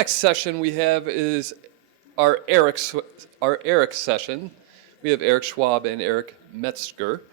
next session we have is our Eric session. We have Eric Schwab and Eric Metzger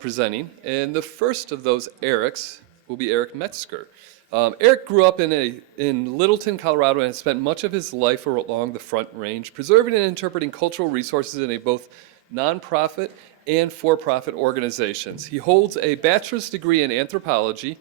presenting. And the first of those Erics will be Eric Metzger. Eric grew up in Littleton, Colorado, and has spent much of his life along the Front Range, preserving and interpreting cultural resources in both nonprofit and for-profit organizations. He holds a bachelor's degree in anthropology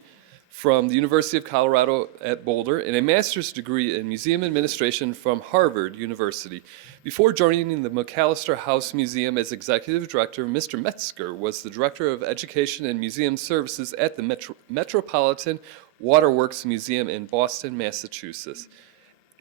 from the University of Colorado at Boulder and a master's degree in museum administration from Harvard University. Before joining the McAllister House Museum as executive director, Mr. Metzger was the director of education and museum services at the Metropolitan Waterworks Museum in Boston, Massachusetts.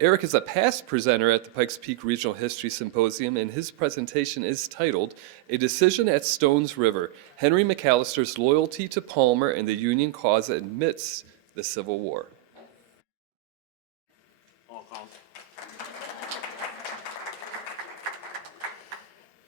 Eric is a past presenter at the Pikes Peak Regional History Symposium, and his presentation is titled, A Decision at Stones River, Henry McAllister's Loyalty to Palmer and the Union Cause Amidst the Civil War.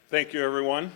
Thank you, everyone.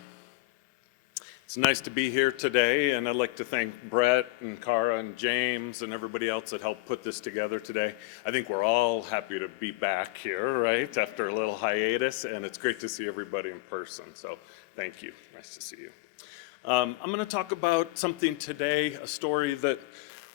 It's nice to be here today, and I'd like to thank Brett and Cara and James and everybody else that helped put this together today. I think we're all happy to be back here, right, after a little hiatus, and it's great to see everybody in person, so thank you. Nice to see you. I'm going to talk about something today, a story that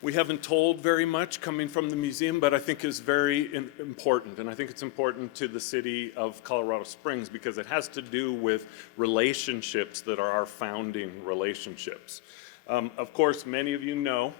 we haven't told very much coming from the museum, but I think is very important. And I think it's important to the city of Colorado Springs because it has to do with relationships that are our founding relationships. Of course, many of you know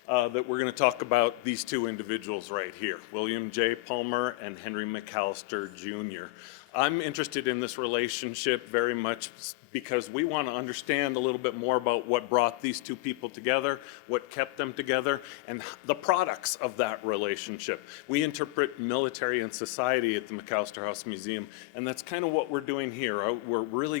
that we're going to talk about these two individuals right here, William J. Palmer and Henry McAllister Jr. I'm interested in this relationship very much because we want to understand a little bit more about what brought these two people together, what kept them together, and the products of that relationship. We interpret military and society at the McAllister House Museum, and that's kind of what we're doing here. We're really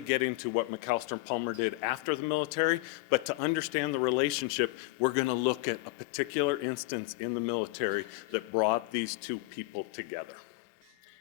getting to what McAllister and Palmer did after the military, but to understand the relationship, we're going to look at a particular instance in the military that brought these two people together.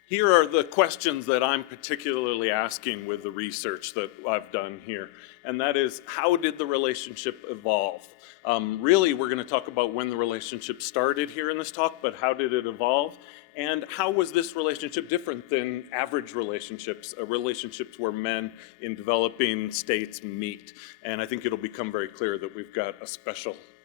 Here are the questions that I'm particularly asking with the research that I've done here, and that is, how did the relationship evolve? Really, we're going to talk about when the relationship started here in this talk, but how did it evolve? And how was this relationship different than average relationships, relationships where men in developing states meet? And I think it'll become very clear that we've got a special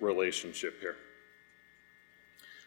relationship here.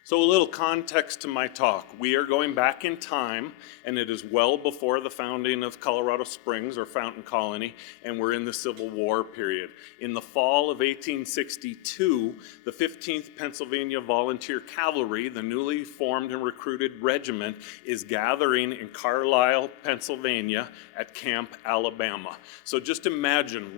So a little context to my talk. We are going back in time, and it is well before the founding of Colorado Springs or Fountain Colony, and we're in the Civil War period. In the fall of 1862, the 15th Pennsylvania Volunteer Cavalry, the newly formed and recruited regiment, is gathering in Carlisle, Pennsylvania at Camp Alabama. So just imagine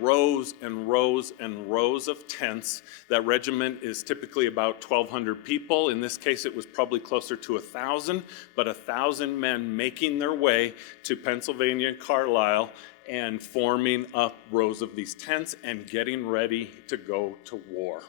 rows and rows and rows of tents. That regiment is typically about 1,200 people. In this case, it was probably closer to 1,000, but 1,000 men making their way to Pennsylvania and Carlisle and forming up rows of these tents and getting ready to go to war.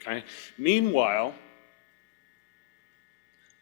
Okay. Meanwhile,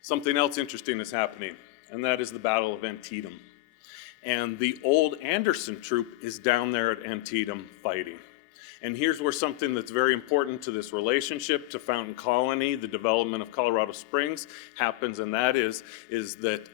something else interesting is happening, and that is the Battle of Antietam. And the old Anderson troop is down there at Antietam fighting. And here's where something that's very important to this relationship, to Fountain Colony, the development of Colorado Springs, happens, and that is that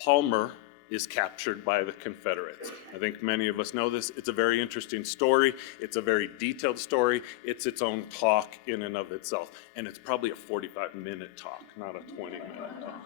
Palmer is captured by the Confederates. I think many of us know this. It's a very interesting story. It's a very detailed story. It's its own talk in and of itself. And it's probably a 45-minute talk, not a 20-minute talk.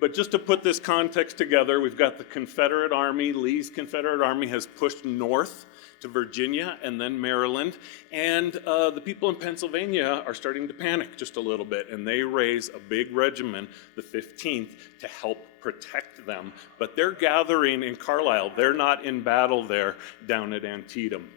But just to put this context together, we've got the Confederate Army. Lee's Confederate Army has pushed north to Virginia and then Maryland, and the people in Pennsylvania are starting to panic just a little bit, and they raise a big regiment, the 15th, to help protect them. But they're gathering in Carlisle. They're not in battle there down at Antietam.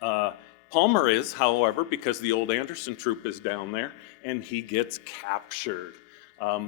Palmer is, however, because the old Anderson troop is down there, and he gets captured.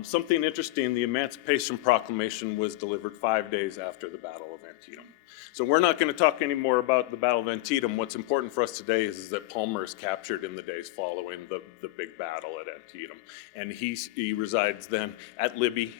Something interesting, the Emancipation Proclamation was delivered 5 days after the Battle of Antietam. So we're not going to talk anymore about the Battle of Antietam. What's important for us today is that Palmer is captured in the days following the big battle at Antietam. And he resides then at Libby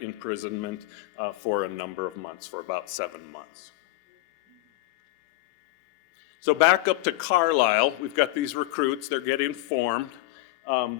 imprisonment for a number of months, for about 7 months. So back up to Carlisle, we've got these recruits, they're getting formed.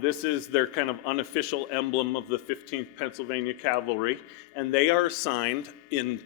This is their kind of unofficial emblem of the 15th Pennsylvania Cavalry, and they are assigned in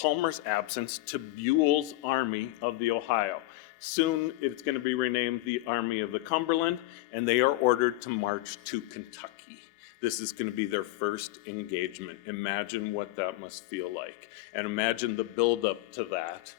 Palmer's absence to Buell's Army of the Ohio. Soon it's going to be renamed the Army of the Cumberland, and they are ordered to march to Kentucky. This is going to be their first engagement. Imagine what that must feel like, and imagine the buildup to that.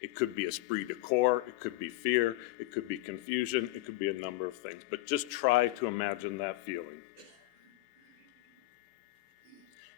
It could be esprit de corps, it could be fear, it could be confusion, it could be a number of things, but just try to imagine that feeling.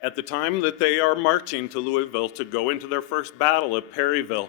At the time that they are marching to Louisville to go into their first battle at Perryville,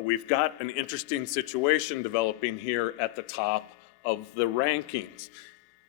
we've got an interesting situation developing here at the top of the rankings.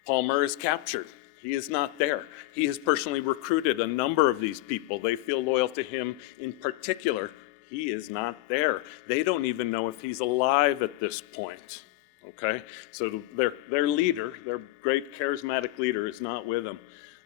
Palmer is captured. He is not there. He has personally recruited a number of these people. They feel loyal to him in particular. He is not there. They don't even know if he's alive at this point, okay? So their leader, their great charismatic leader, is not with them.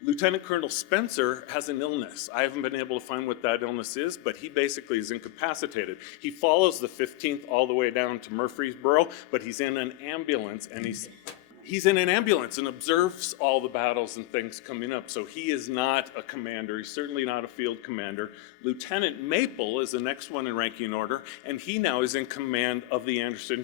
Lieutenant Colonel Spencer has an illness. I haven't been able to find what that illness is, but he basically is incapacitated. He follows the 15th all the way down to Murfreesboro, but he's in an ambulance, and he's in an ambulance and observes all the battles and things coming up. So he is not a commander. He's certainly not a field commander. Lieutenant Maple is the next one in ranking order, and he now is in command of the Anderson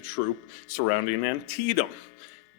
troop surrounding Antietam.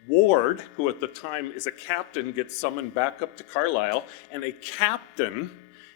Ward, who at the time is a captain, gets summoned back up to Carlisle, and a captain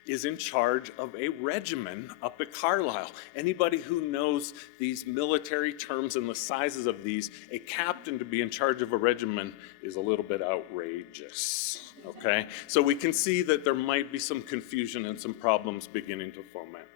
is in charge of a regiment up at Carlisle. Anybody who knows these military terms and the sizes of these, a captain to be in charge of a regiment is a little bit outrageous, okay? So we can see that there might be some confusion and some problems beginning to foment.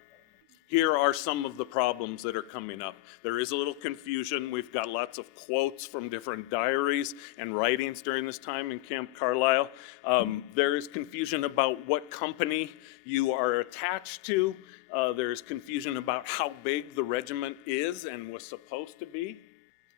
Here are some of the problems that are coming up. There is a little confusion. We've got lots of quotes from different diaries and writings during this time in Camp Carlisle. There is confusion about what company you are attached to. There is confusion about how big the regiment is and was supposed to be.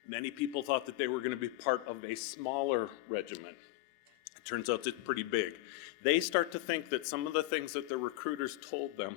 Many people thought that they were going to be part of a smaller regiment. It turns out it's pretty big. They start to think that some of the things that the recruiters told them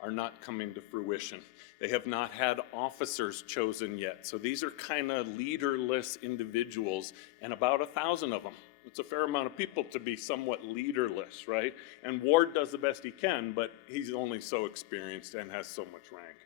are not coming to fruition. They have not had officers chosen yet. So these are kind of leaderless individuals, and about 1,000 of them. It's a fair amount of people to be somewhat leaderless, right? And Ward does the best he can, but he's only so experienced and has so much rank.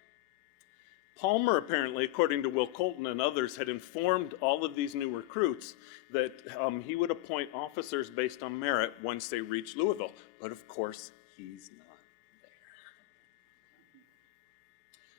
Palmer apparently, according to Will Colton and others, had informed all of these new recruits that he would appoint officers based on merit once they reached Louisville. But of course, he's not.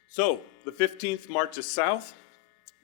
So the 15th marches south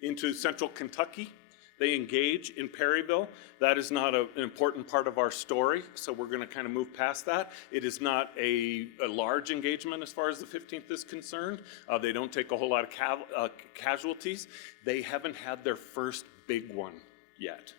into central Kentucky. They engage in Perryville. That is not an important part of our story, so we're going to kind of move past that. It is not a large engagement as far as the 15th is concerned. They don't take a whole lot of casualties. They haven't had their first big one yet.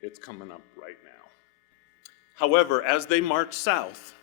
It's coming up right now. However, as they march south,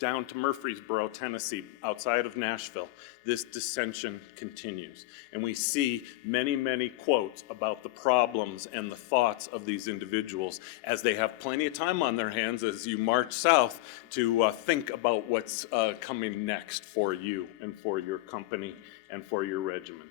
down to Murfreesboro, Tennessee, outside of Nashville, this dissension continues. And we see many, many quotes about the problems and the thoughts of these individuals as they have plenty of time on their hands as you march south to think about what's coming next for you and for your company and for your regiment.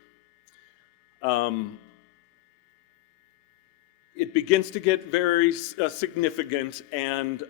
It begins to get very significant, and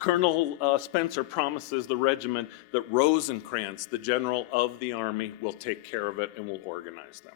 Colonel Spencer promises the regiment that Rosecrans, the general of the army, will take care of it and will organize them.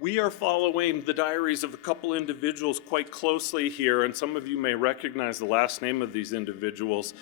We are following the diaries of a couple individuals quite closely here, and some of you may recognize the last name of these individuals.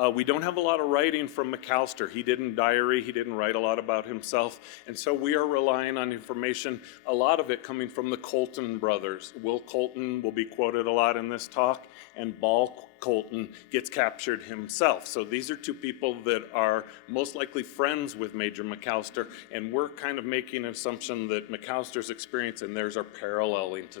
We don't have a lot of writing from McAllister. He didn't diary, he didn't write a lot about himself, and so we are relying on information, a lot of it coming from the Colton brothers. Will Colton will be quoted a lot in this talk, and Ball Colton gets captured himself. So these are two people that are most likely friends with Major McAllister, and we're kind of making an assumption that McAllister's experience and theirs are paralleling to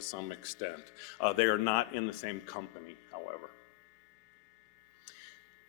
some extent. They are not in the same company, however.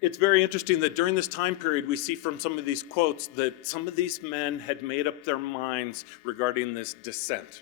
It's very interesting that during this time period, we see from some of these quotes that some of these men had made up their minds regarding this dissent,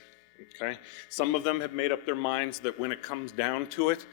okay? Some of them have made up their minds that when it comes down to it,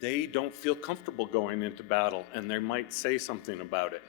they don't feel comfortable going into battle, and they might say something about it.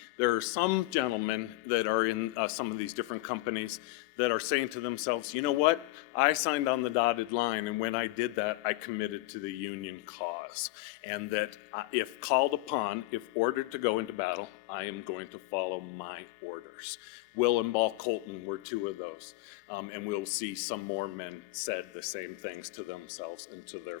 There are some gentlemen that are in some of these different companies that are saying to themselves, you know what, I signed on the dotted line, and when I did that, I committed to the Union cause. And that if called upon, if ordered to go into battle, I am going to follow my orders. Will and Ball Colton were two of those. And we'll see some more men said the same things to themselves and to their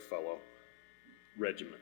fellow regiment.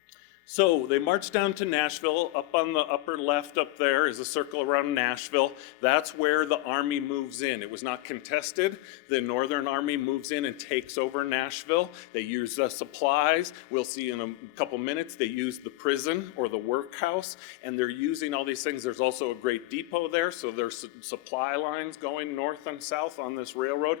So they marched down to Nashville. Up on the upper left up there is a circle around Nashville. That's where the army moves in. It was not contested. The Northern Army moves in and takes over Nashville. They use supplies. We'll see in a couple minutes they use the prison or the workhouse, and they're using all these things. There's also a great depot there, so there's supply lines going north and south on this railroad,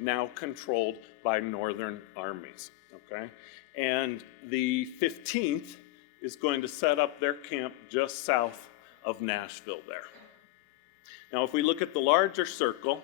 now controlled by Northern armies, okay? And the 15th is going to set up their camp just south of Nashville there. Now, if we look at the larger circle,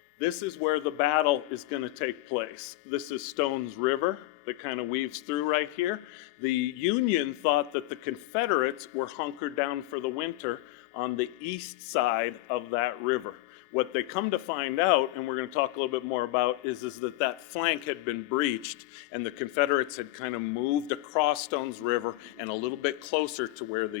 this is where the battle is going to take place. This is Stone's River that kind of weaves through right here. The Union thought that the Confederates were hunkered down for the winter on the east side of that river. What they come to find out, and we're going to talk a little bit more about, is that that flank had been breached, and the Confederates had kind of moved across Stones River and a little bit closer to where the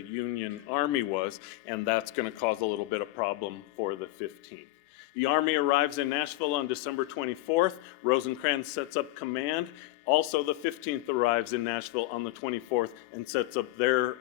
Union Army was, and that's going to cause a little bit of problem for the 15th. The Army arrives in Nashville on December 24th. Rosecrans sets up command. Also, the 15th arrives in Nashville on the 24th and sets up their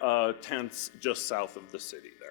tents just south of the city there.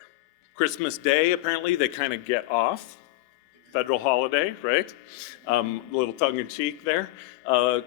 Christmas Day, apparently, they kind of get off. Federal holiday, right? A little tongue-in-cheek there.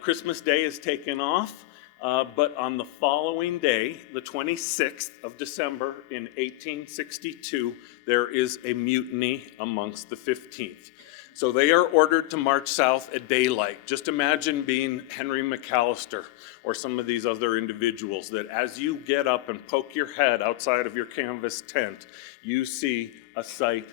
Christmas Day is taken off, but on the following day, the 26th of December in 1862, there is a mutiny amongst the 15th. So they are ordered to march south at daylight. Just imagine being Henry McAllister or some of these other individuals that as you get up and poke your head outside of your canvas tent, you see a sight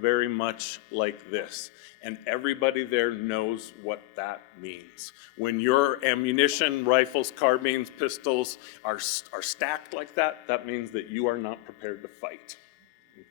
very much like this. And everybody there knows what that means. When your ammunition, rifles, carbines, pistols are stacked like that, that means that you are not prepared to fight.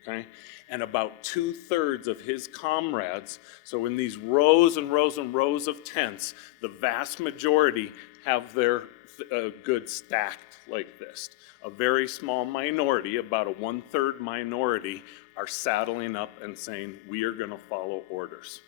Okay? And about 2/3 of his comrades, so in these rows and rows and rows of tents, the vast majority have their goods stacked like this. A very small minority, about a 1/3 minority, are saddling up and saying, we are going to follow orders.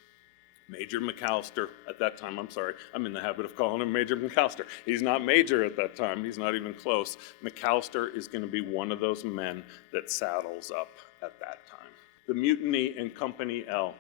Major McAllister, at that time, I'm in the habit of calling him Major McAllister. He's not Major at that time, he's not even close. McAllister is going to be one of those men that saddles up at that time. The Mutiny and Company L.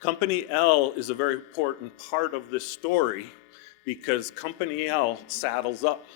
Company L is a very important part of this story because Company L saddles up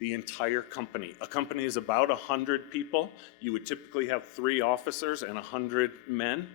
the entire company. A company is about 100 people. You would typically have 3 officers and 100 men,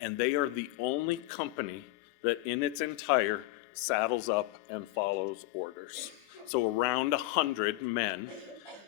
and they are the only company that in its entire saddles up and follows orders. So around 100 men,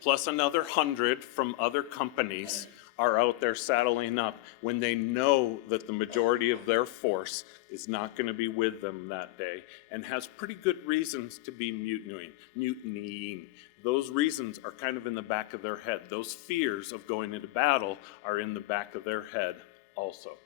plus another 100 from other companies, are out there saddling up when they know that the majority of their force is not going to be with them that day and has pretty good reasons to be mutinying. Those reasons are kind of in the back of their head. Those fears of going into battle are in the back of their head also.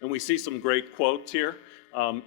And we see some great quotes here.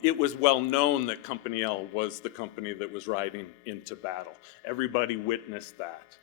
It was well known that Company L was the company that was riding into battle. Everybody witnessed that.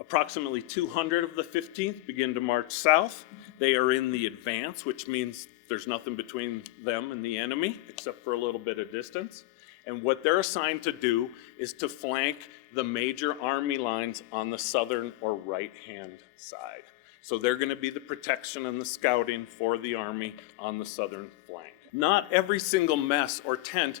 Approximately 200 of the 15th begin to march south. They are in the advance, which means there's nothing between them and the enemy except for a little bit of distance. And what they're assigned to do is to flank the major army lines on the southern or right-hand side. So they're going to be the protection and the scouting for the army on the southern flank. Not every single mess or tent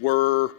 were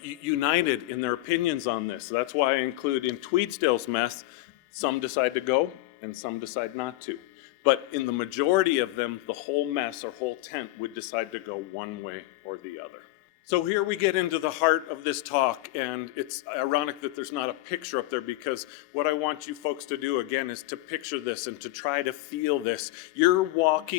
united in their opinions on this. That's why I include in Tweedsdale's mess, some decide to go and some decide not to. But in the majority of them, the whole mess or whole tent would decide to go one way or the other. So here we get into the heart of this talk, and it's ironic that there's not a picture up there, because what I want you folks to do again is to picture this and to try to feel this. You're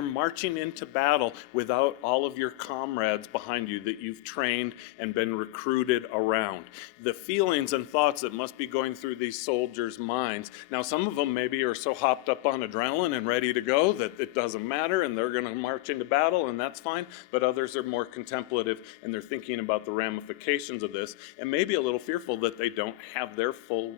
marching into battle without all of your comrades behind you that you've trained and been recruited around. The feelings and thoughts that must be going through these soldiers' minds. Now, some of them maybe are so hopped up on adrenaline and ready to go that it doesn't matter, and they're going to march into battle, and that's fine, but others are more contemplative, and they're thinking about the ramifications of this, and maybe a little fearful that they don't have their full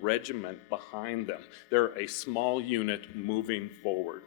regiment behind them. They're a small unit moving forward.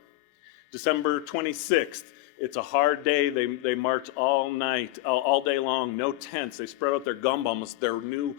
December 26th, it's a hard day. They march all night, all day long, no tents. They spread out their gumbalmas. Their new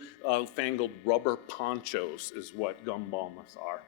fangled rubber ponchos is what gumbalmas are.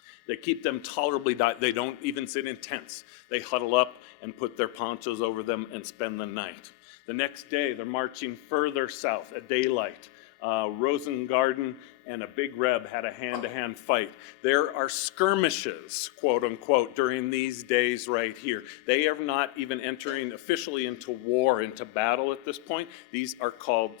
They keep them tolerably, they don't even sit in tents. They huddle up and put their ponchos over them and spend the night. The next day, they're marching further south at daylight. Rosengarten and a big Reb had a hand-to-hand fight. There are skirmishes, quote unquote, during these days right here. They are not even entering officially into war, into battle at this point. These are called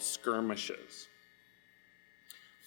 skirmishes.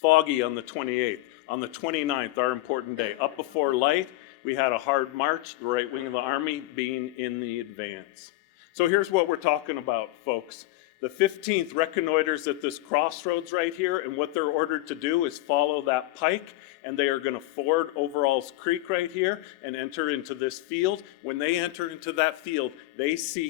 Foggy on the 28th. On the 29th, our important day, up before light, we had a hard march, the right wing of the army being in the advance. So here's what we're talking about, folks. The 15th reconnoiters at this crossroads right here, and what they're ordered to do is follow that pike, and they are going to ford Overalls Creek right here and enter into this field. When they enter into that field, they see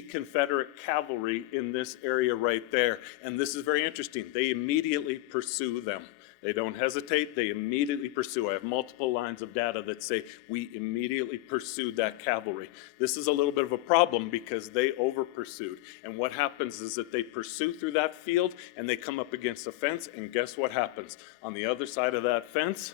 Confederate cavalry in this area right there. And this is very interesting. They immediately pursue them. They don't hesitate, they immediately pursue. I have multiple lines of data that say we immediately pursued that cavalry. This is a little bit of a problem because they over-pursued. And what happens is that they pursue through that field and they come up against a fence, and guess what happens? On the other side of that fence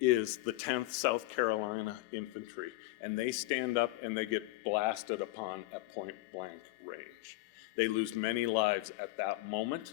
is the 10th South Carolina Infantry. And they stand up and they get blasted upon at point blank range. They lose many lives at that moment.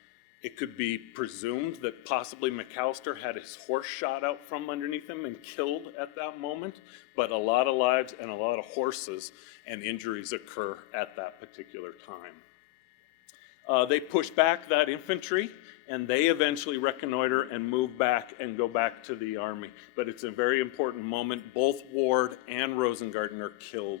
It could be presumed that possibly McAllister had his horse shot out from underneath him and killed at that moment, but a lot of lives and a lot of horses and injuries occur at that particular time. They push back that infantry, and they eventually reconnoiter and move back and go back to the army. But it's a very important moment. Both Ward and Rosengarten are killed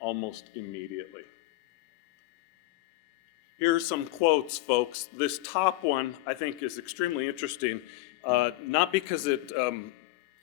almost immediately. Here are some quotes, folks. This top one, I think, is extremely interesting, not because it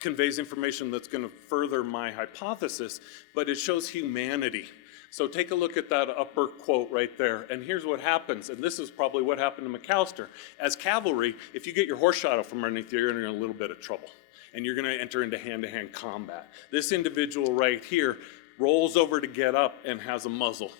conveys information that's going to further my hypothesis, but it shows humanity. So take a look at that upper quote right there, and here's what happens, and this is probably what happened to McAllister. As cavalry, if you get your horse shot out from underneath you, you're in a little bit of trouble, and you're going to enter into hand-to-hand combat. This individual right here rolls over to get up and has a muzzle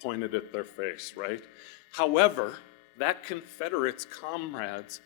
pointed at their face, right? However, that Confederate's comrades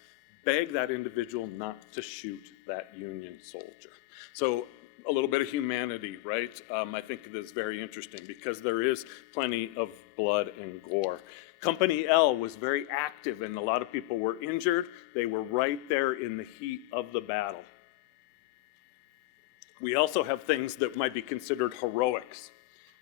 beg that individual not to shoot that Union soldier. So a little bit of humanity, right? I think it is very interesting because there is plenty of blood and gore. Company L was very active and a lot of people were injured. They were right there in the heat of the battle. We also have things that might be considered heroics.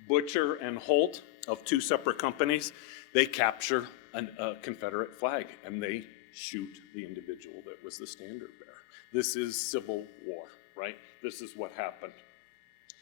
Butcher and Holt, of two separate companies, they capture a Confederate flag and they shoot the individual that was the standard bearer. This is Civil War, right? This is what happened.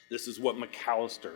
This is what McAllister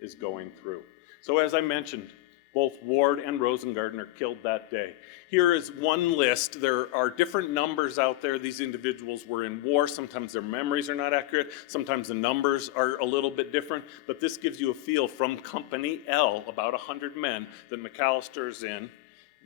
is going through. So as I mentioned, both Ward and Rosengarten are killed that day. Here is one list. There are different numbers out there. These individuals were in war. Sometimes their memories are not accurate. Sometimes the numbers are a little bit different. But this gives you a feel from Company L, about 100 men that McAllister's in,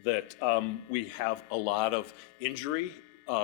that we have a lot of injury.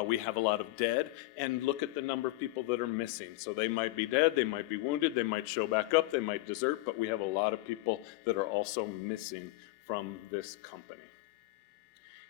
We have a lot of dead, and look at the number of people that are missing. So they might be dead, they might be wounded, they might show back up, they might desert, but we have a lot of people that are also missing from this company.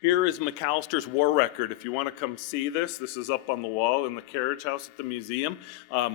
Here is McAllister's war record. If you want to come see this, this is up on the wall in the carriage house at the museum.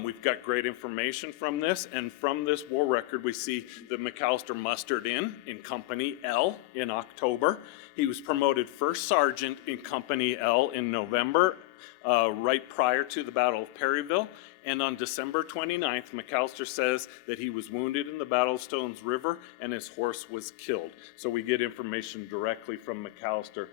We've got great information from this, and from this war record we see that McAllister mustered in Company L in October. He was promoted first sergeant in Company L in November, right prior to the Battle of Perryville, And on December 29th, McAllister says that he was wounded in the Battle of Stones River and his horse was killed. So we get information directly from McAllister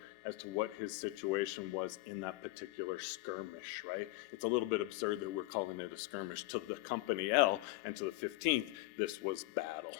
as to what his situation was in that particular skirmish, right? It's a little bit absurd that we're calling it a skirmish. To the Company L and to the 15th, this was battle.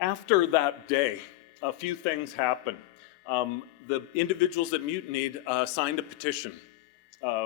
After that day, a few things happened. The individuals that mutinied signed a petition.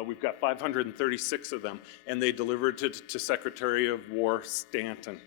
We've got 536 of them, and they delivered to Secretary of War Stanton.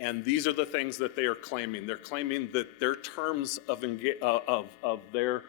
And these are the things that they are claiming. They're claiming that their terms of their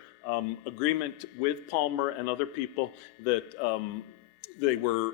agreement with Palmer and other people, that they were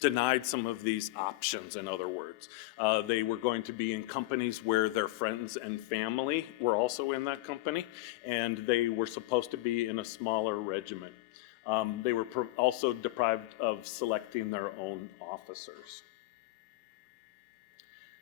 denied some of these options, in other words. They were going to be in companies where their friends and family were also in that company, and they were supposed to be in a smaller regiment. They were also deprived of selecting their own officers.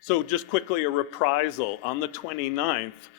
So just quickly, a reprisal. On the 29th,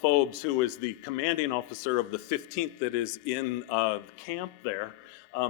Phobes, who is the commanding officer of the 15th that is in camp there,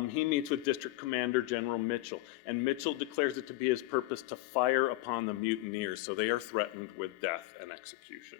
he meets with District Commander General Mitchell, and Mitchell declares it to be his purpose to fire upon the mutineers, so they are threatened with death and execution.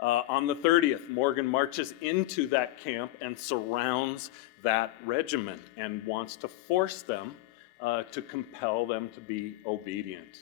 On the 30th, Morgan marches into that camp and surrounds that regiment and wants to force them to compel them to be obedient.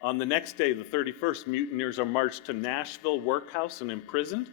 On the next day, the 31st, mutineers are marched to Nashville workhouse and imprisoned.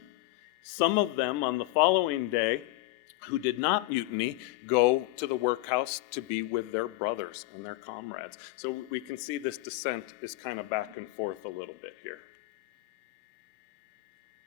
Some of them on the following day, who did not mutiny, go to the workhouse to be with their brothers and their comrades. So we can see this descent is kind of back and forth a little bit here.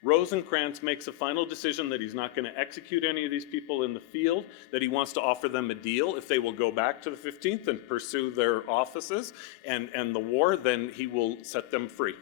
Rosecrans makes a final decision that he's not going to execute any of these people in the field, that he wants to offer them a deal. If they will go back to the 15th and pursue their offices and the war, then he will set them free.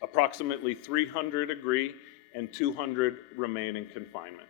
Approximately 300 agree and 200 remain in confinement.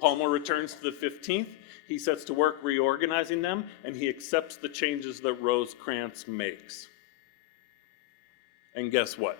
Palmer returns to the 15th. He sets to work reorganizing them, and he accepts the changes that Rosecrans makes. And guess what?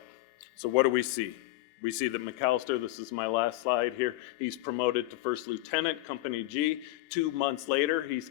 So what do we see? We see that McAllister, this is my last slide here, he's promoted to First Lieutenant, Company G. 2 months later, he's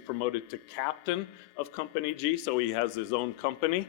promoted to Captain of Company G, so he has his own company.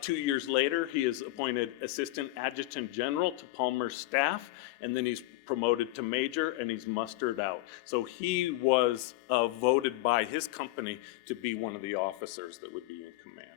2 years later, he is appointed Assistant Adjutant General to Palmer's staff, and then he's promoted to Major, and he's mustered out. So he was voted by his company to be one of the officers that would be in command.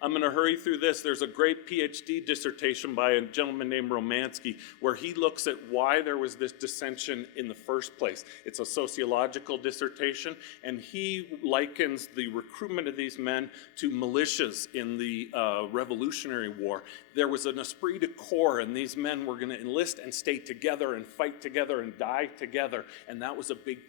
I'm going to hurry through this. There's a great PhD dissertation by a gentleman named Romansky where he looks at why there was this dissension in the first place. It's a sociological dissertation, and he likens the recruitment of these men to militias in the Revolutionary War. There was an esprit de corps, and these men were going to enlist and stay together and fight together and die together, and that was a big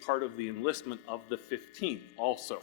part of the enlistment of the 15th also.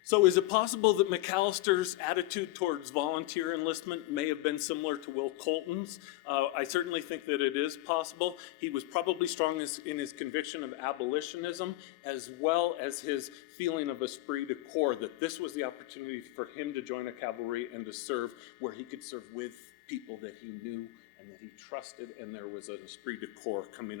So is it possible that McAllister's attitude towards volunteer enlistment may have been similar to Will Colton's? I certainly think that it is possible. He was probably strong in his conviction of abolitionism, as well as his feeling of esprit de corps, that this was the opportunity for him to join a cavalry and to serve where he could serve with people that he knew and that he trusted, and there was an esprit de corps coming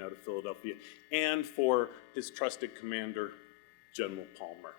out of Philadelphia, and for his trusted commander, General Palmer.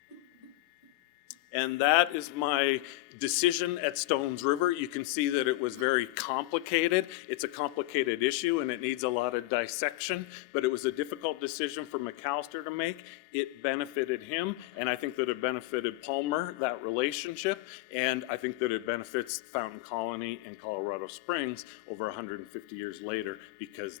And that is my decision at Stones River. You can see that it was very complicated. It's a complicated issue and it needs a lot of dissection, but it was a difficult decision for McAllister to make. It benefited him, and I think that it benefited Palmer, that relationship, and I think that it benefits Fountain Colony and Colorado Springs over 150 years later because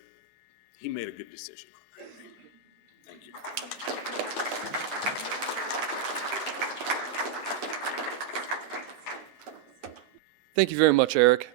he made a good decision on that. Thank you. Thank you very much, Eric.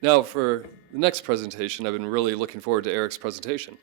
Now for the next presentation, I've been really looking forward to Eric's presentation.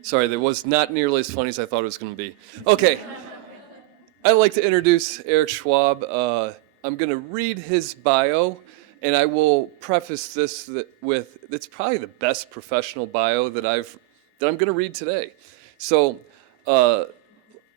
Sorry, that was not nearly as funny as I thought it was going to be. Okay, I'd like to introduce Eric Schwab. I'm going to read his bio, and I will preface this with, it's probably the best professional bio that I'm going to read today. So,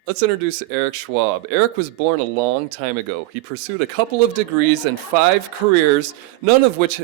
let's introduce Eric Schwab. Eric was born a long time ago. He pursued a couple of degrees and 5 careers, none of which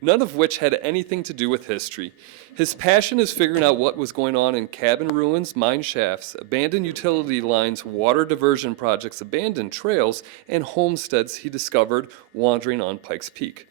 none of which had anything to do with history. His passion is figuring out what was going on in cabin ruins, mine shafts, abandoned utility lines, water diversion projects, abandoned trails, and homesteads he discovered wandering on Pikes Peak.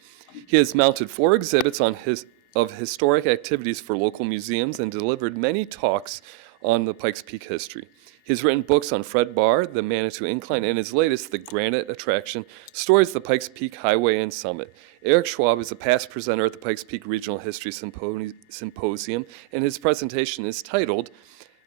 He has mounted 4 exhibits of historic activities for local museums and delivered many talks on the Pikes Peak history. He has written books on Fred Barr, the Manitou Incline, and his latest, The Granite Attraction, Stories of the Pikes Peak Highway and Summit. Eric Schwab is a past presenter at the Pikes Peak Regional History Symposium, and his presentation is titled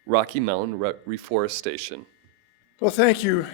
Rocky Mountain Reforestation. Well, thank you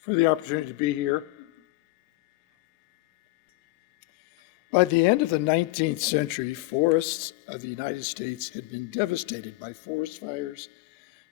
for the opportunity to be here. By the end of the 19th century, forests of the United States had been devastated by forest fires,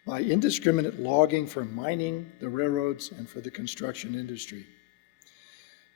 by indiscriminate logging for mining, the railroads, and for the construction industry.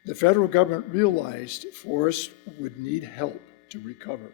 The federal government realized forests would need help to recover.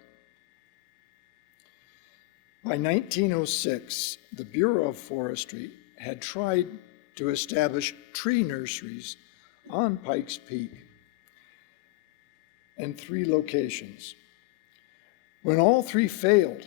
By 1906, the Bureau of Forestry had tried to establish tree nurseries on Pikes Peak in 3 locations. When all 3 failed,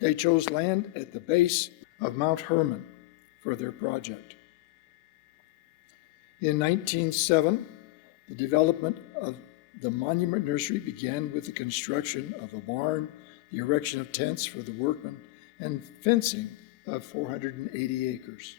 they chose land at the base of Mount Hermon for their project. In 1907, the development of the Monument Nursery began with the construction of a barn, the erection of tents for the workmen, and fencing of 480 acres.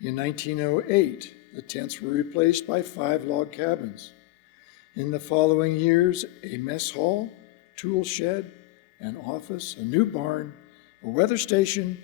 In 1908, the tents were replaced by 5 log cabins. In the following years, a mess hall, tool shed, an office, a new barn, a weather station,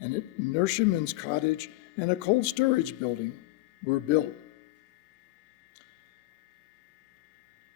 and a nurseryman's cottage, and a cold storage building were built.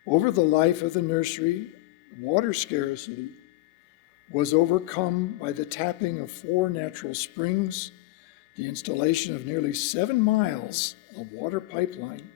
Over the life of the nursery, water scarcity was overcome by the tapping of 4 natural springs, the installation of nearly 7 miles of water pipeline,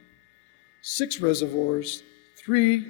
6 reservoirs, 3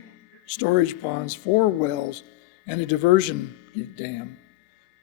storage ponds, 4 wells, and a diversion dam,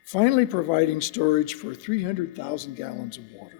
finally providing storage for 300,000 gallons of water.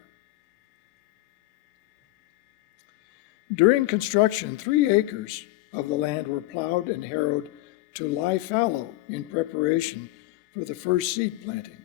During construction, 3 acres of the land were plowed and harrowed to lie fallow in preparation for the first seed planting.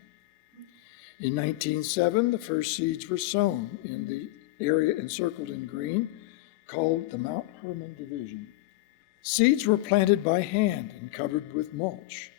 In 1907, the first seeds were sown in the area encircled in green, called the Mount Hermon Division. Seeds were planted by hand and covered with mulch.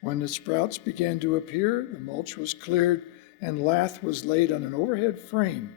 When the sprouts began to appear, the mulch was cleared and lath was laid on an overhead frame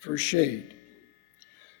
for shade.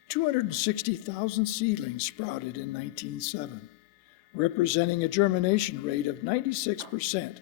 260,000 seedlings sprouted in 1907, representing a germination rate of 96%,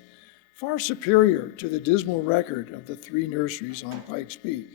far superior to the dismal record of the 3 nurseries on Pikes Peak.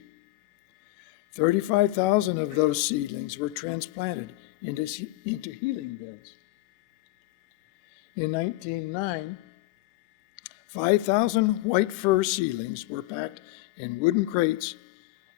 35,000 of those seedlings were transplanted into healing beds. In 1909, 5,000 white fir seedlings were packed in wooden crates,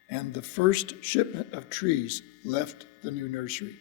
and the first shipment of trees left the new nursery.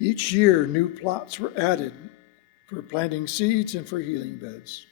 Each year, new plots were added for planting seeds and for healing beds.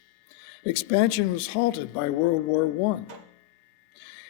Expansion was halted by World War I.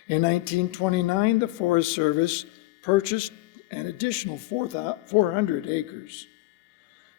In 1929, the Forest Service purchased an additional 400 acres.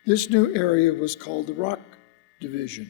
This new area was called the Rock Division.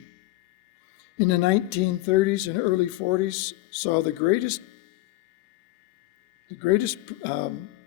In the 1930s and early 40s saw the greatest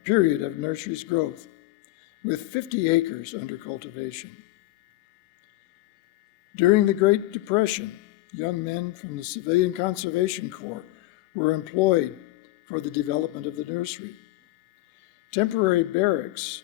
period of nursery's growth, with 50 acres under cultivation. During the Great Depression, young men from the Civilian Conservation Corps were employed for the development of the nursery. Temporary barracks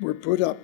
were put up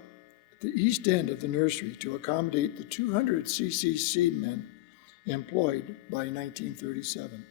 at the east end of the nursery to accommodate the 200 CC seedmen employed by 1937.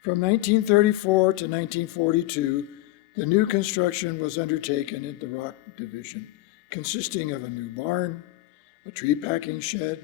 From 1934 to 1942, the new construction was undertaken in the Rock Division, consisting of a new barn, a tree packing shed,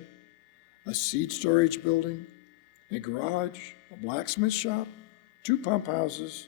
a seed storage building, a garage, a blacksmith shop, 2 pump houses,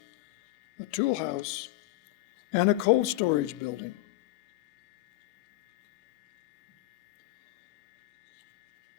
a tool house, and a cold storage building.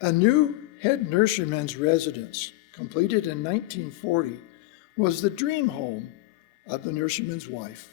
A new head nurseryman's residence, completed in 1940, was the dream home of the nurseryman's wife.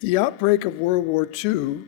The outbreak of World War II,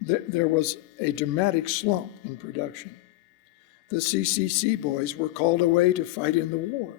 there was a dramatic slump in production. The CCC boys were called away to fight in the war.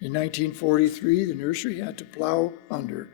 In 1943, the nursery had to plow under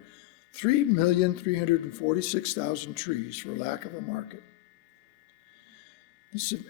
3,346,000 trees for lack of a market.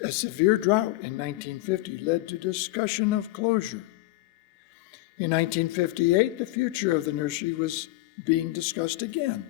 A severe drought in 1950 led to discussion of closure. In 1958, the future of the nursery was being discussed again.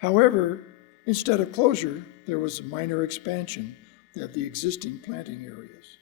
However, instead of closure, there was a minor expansion of the existing planting areas.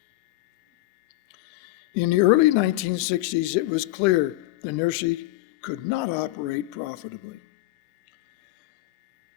In the early 1960s, it was clear the nursery could not operate profitably.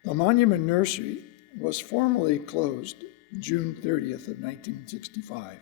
The Monument Nursery was formally closed June 30th of 1965.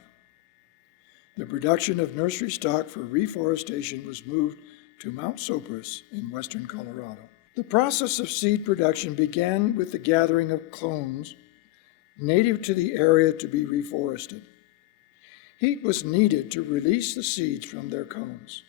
The production of nursery stock for reforestation was moved to Mount Sopris in western Colorado. The process of seed production began with the gathering of clones native to the area to be reforested. Heat was needed to release the seeds from their cones.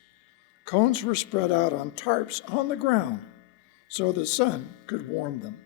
Cones were spread out on tarps on the ground so the sun could warm them.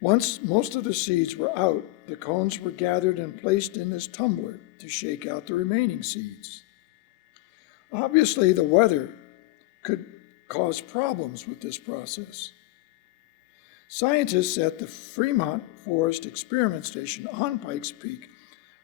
Once most of the seeds were out, the cones were gathered and placed in this tumbler to shake out the remaining seeds. Obviously, the weather could cause problems with this process. Scientists at the Fremont Forest Experiment Station on Pikes Peak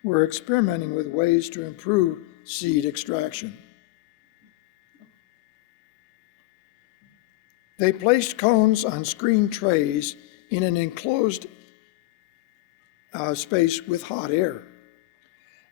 were experimenting with ways to improve seed extraction. They placed cones on screen trays in an enclosed space with hot air.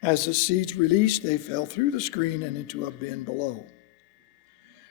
As the seeds released, they fell through the screen and into a bin below.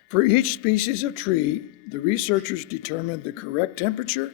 For each species of tree, the researchers determined the correct temperature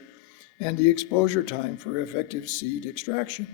and the exposure time for effective seed extraction.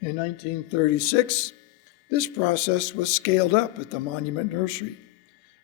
In 1936, this process was scaled up at the Monument Nursery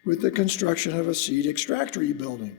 with the construction of a seed extractory building.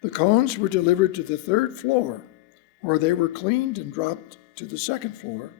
The cones were delivered to the third floor, where they were cleaned and dropped to the second floor,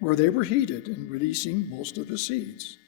where they were heated and releasing most of the seeds.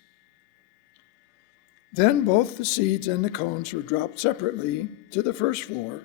Then both the seeds and the cones were dropped separately to the first floor,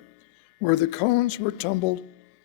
where the cones were tumbled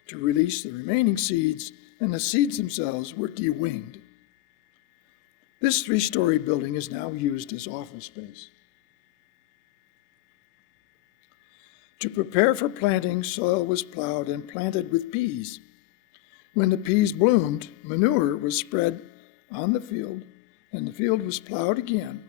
to release the remaining seeds, and the seeds themselves were de-winged. This three-story building is now used as office space. To prepare for planting, soil was plowed and planted with peas. When the peas bloomed, manure was spread on the field, and the field was plowed again,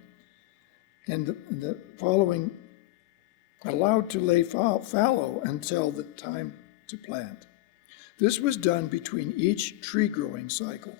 and the following allowed to lay fallow until the time to plant. This was done between each tree growing cycle.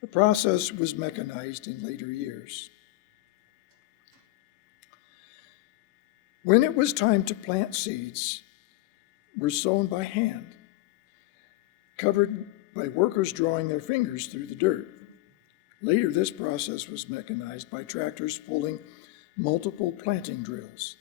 The process was mechanized in later years. When it was time to plant, seeds were sown by hand, covered by workers drawing their fingers through the dirt. Later, this process was mechanized by tractors pulling multiple planting drills.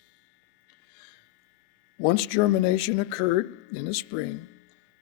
Once germination occurred in the spring,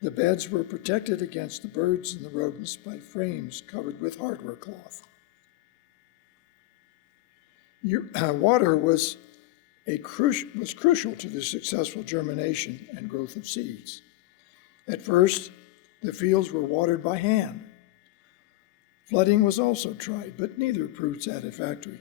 the beds were protected against the birds and the rodents by frames covered with hardware cloth. Water was crucial to the successful germination and growth of seeds. At first, the fields were watered by hand. Flooding was also tried, but neither proved satisfactory.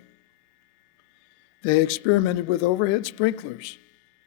They experimented with overhead sprinklers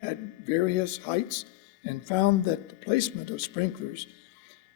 at various heights and found that the placement of sprinklers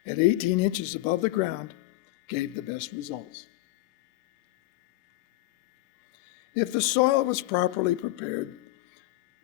at 18 inches above the ground gave the best results. If the soil was properly prepared,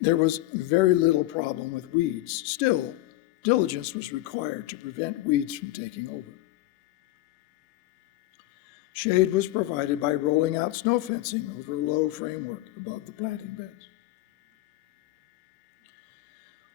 there was very little problem with weeds. Still, diligence was required to prevent weeds from taking over. Shade was provided by rolling out snow fencing over a low framework above the planting beds.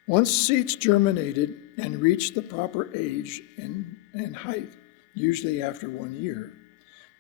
Once seeds germinated and reached the proper age and height, usually after 1 year,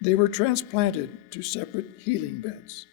they were transplanted to separate healing beds.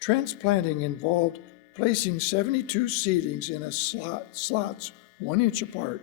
Transplanting involved placing 72 seedlings in slots 1 inch apart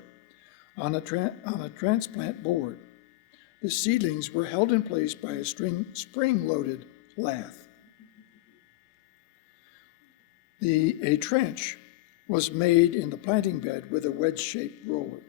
on a transplant board. The seedlings were held in place by a spring-loaded lath. A trench was made in the planting bed with a wedge-shaped roller.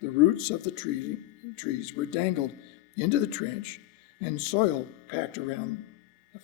The roots of the trees were dangled into the trench and soil packed around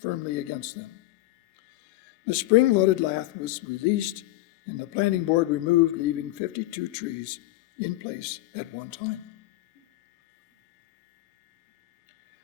firmly against them. The spring-loaded lath was released and the planting board removed, leaving 52 trees in place at one time.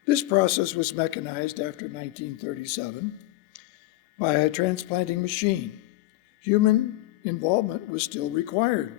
This process was mechanized after 1937 by a transplanting machine. Human involvement was still required.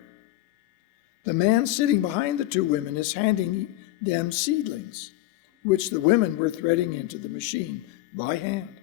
The man sitting behind the two women is handing them seedlings, which the women were threading into the machine by hand.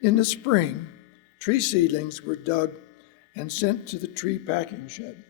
In the spring, tree seedlings were dug and sent to the tree packing shed.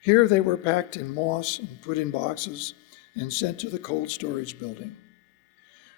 Here they were packed in moss and put in boxes and sent to the cold storage building.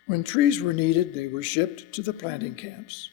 When trees were needed, they were shipped to the planting camps.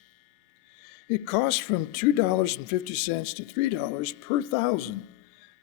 It cost from $2.50 to $3 per thousand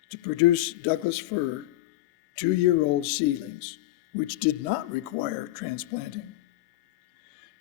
to produce Douglas fir 2-year-old seedlings, which did not require transplanting.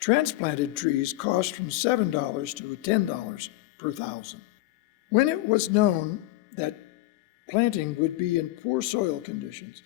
Transplanted trees cost from $7 to $10 per thousand. When it was known that planting would be in poor soil conditions,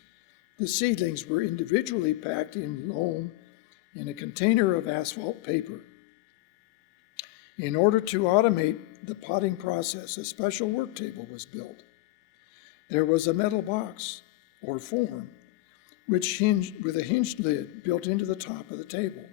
the seedlings were individually packed in loam in a container of asphalt paper. In order to automate the potting process, a special work table was built. There was a metal box, or form, which hinged with a hinged lid built into the top of the table.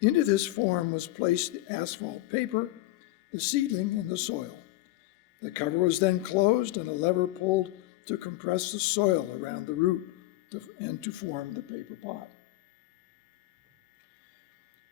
Into this form was placed the asphalt paper, the seedling, and the soil. The cover was then closed and a lever pulled to compress the soil around the root and to form the paper pot.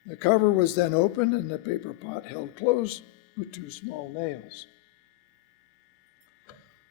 The cover was then opened and the paper pot held closed with 2 small nails.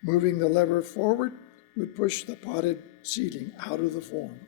Moving the lever forward would push the potted seedling out of the form.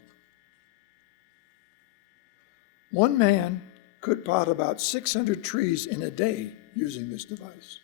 One man could pot about 600 trees in a day using this device.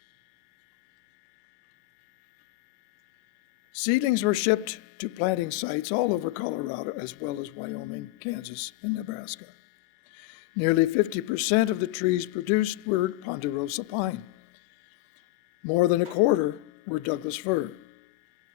Seedlings were shipped to planting sites all over Colorado, as well as Wyoming, Kansas, and Nebraska. Nearly 50% of the trees produced were ponderosa pine. More than a quarter were Douglas fir.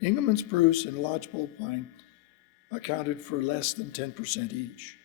Engelmann spruce and lodgepole pine accounted for less than 10% each.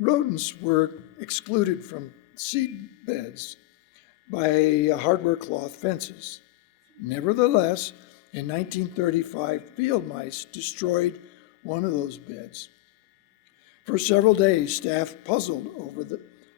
Rodents were excluded from seed beds by hardware cloth fences. Nevertheless, in 1935, field mice destroyed one of those beds. For several days, staff puzzled over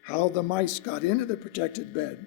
how the mice got into the protected bed.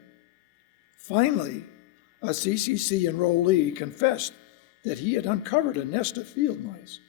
Finally, a CCC enrollee confessed that he had uncovered a nest of field mice,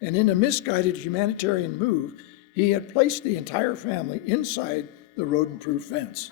and in a misguided humanitarian move, he had placed the entire family inside the rodent-proof fence.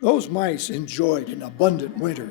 Those mice enjoyed an abundant winter.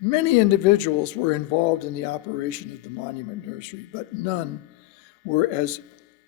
Many individuals were involved in the operation of the Monument Nursery, but none were as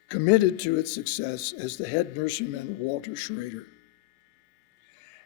committed to its success as the head nurseryman, Walter Schrader.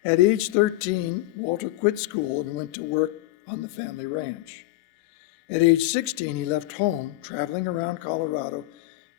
At age 13, Walter quit school and went to work on the family ranch. At age 16, he left home, traveling around Colorado,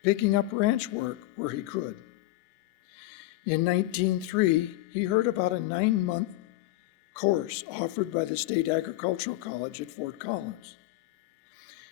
picking up ranch work where he could. In 1903, he heard about a 9-month course offered by the State Agricultural College at Fort Collins.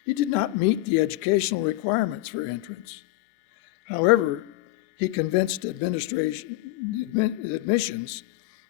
He did not meet the educational requirements for entrance. However, he convinced admissions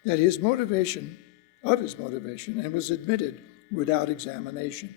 that his motivation and was admitted without examination.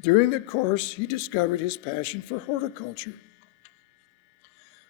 During the course, he discovered his passion for horticulture.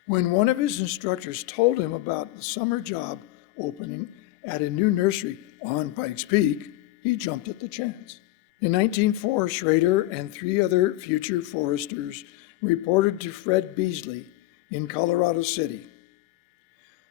When one of his instructors told him about the summer job opening at a new nursery on Pikes Peak, he jumped at the chance. In 1904, Schrader and 3 other future foresters reported to Fred Beasley in Colorado City.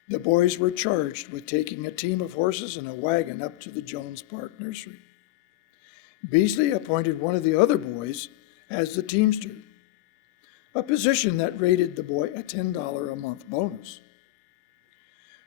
The boys were charged with taking a team of horses and a wagon up to the Jones Park Nursery. Beasley appointed one of the other boys as the teamster. a position that rated the boy a $10 a month bonus.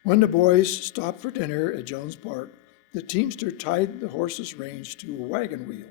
When the boys stopped for dinner at Jones Park, the teamster tied the horse's reins to a wagon wheel.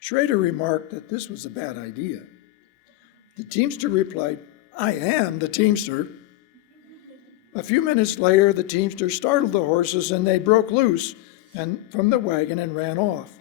Schrader remarked that this was a bad idea. The teamster replied, "I am the teamster." A few minutes later, the teamster startled the horses and they broke loose from the wagon and ran off.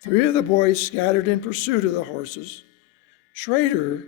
3 of the boys scattered in pursuit of the horses. Schrader,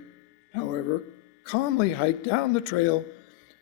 however, calmly hiked down the trail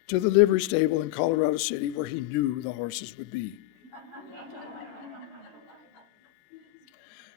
to the livery stable in Colorado City where he knew the horses would be.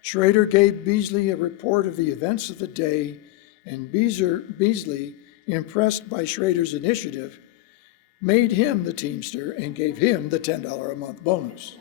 Schrader gave Beasley a report of the events of the day, and Beasley, impressed by Schrader's initiative, made him the teamster and gave him the $10 a month bonus.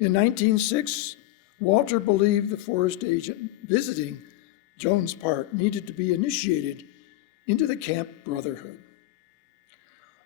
In 1906, Walter believed the forest agent visiting Jones Park needed to be initiated into the camp brotherhood.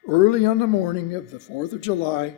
Early on the morning of the 4th of July,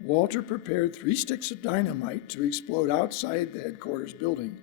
Walter prepared 3 sticks of dynamite to explode outside the headquarters building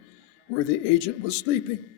where the agent was sleeping.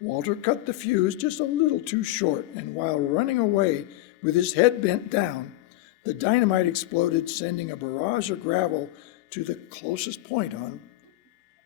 Walter cut the fuse just a little too short, and while running away with his head bent down, the dynamite exploded, sending a barrage of gravel to the closest point on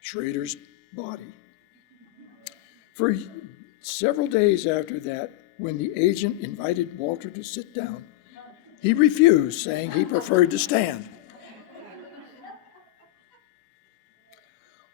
Schrader's body. For several days after that, when the agent invited Walter to sit down, he refused, saying he preferred to stand.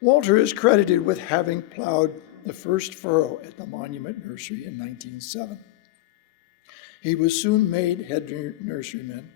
Walter is credited with having plowed the first furrow at the Monument Nursery in 1907. He was soon made head nurseryman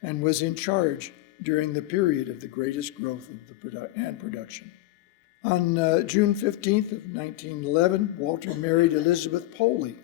and was in charge during the period of the greatest growth of the production. On June 15th of 1911, Walter married Elizabeth Poley,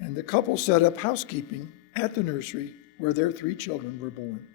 and the couple set up housekeeping at the nursery where their 3 children were born.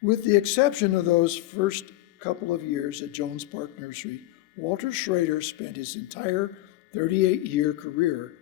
With the exception of those first couple of years at Jones Park Nursery, Walter Schrader spent his entire 38-year career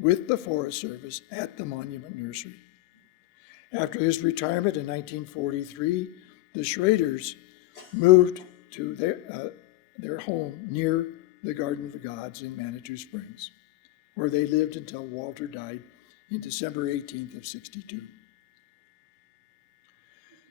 with the Forest Service at the Monument Nursery. After his retirement in 1943, the Schraders moved to their home near the Garden of the Gods in Manitou Springs, where they lived until Walter died in December 18th of 62.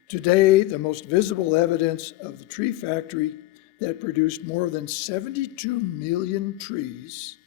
Today, the most visible evidence of the tree factory that produced more than 72 million trees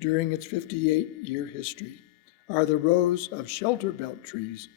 during its 58-year history are the rows of shelter belt trees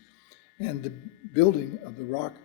and the buildings in the Rock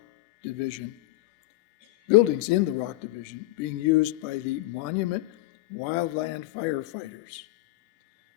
Division being used by the Monument Wildland Firefighters.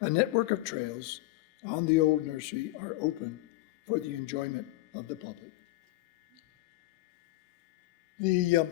A network of trails on the old nursery are open for the enjoyment of the public. You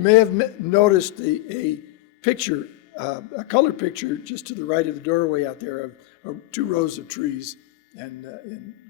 may have noticed a picture, a color picture just to the right of the doorway out there of 2 rows of trees and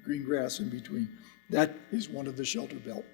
green grass in between. That is one of the shelter belt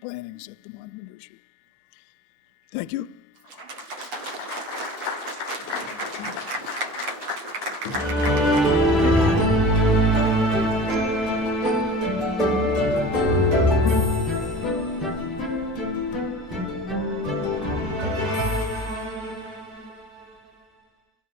plantings at the Monument Nursery. Thank you.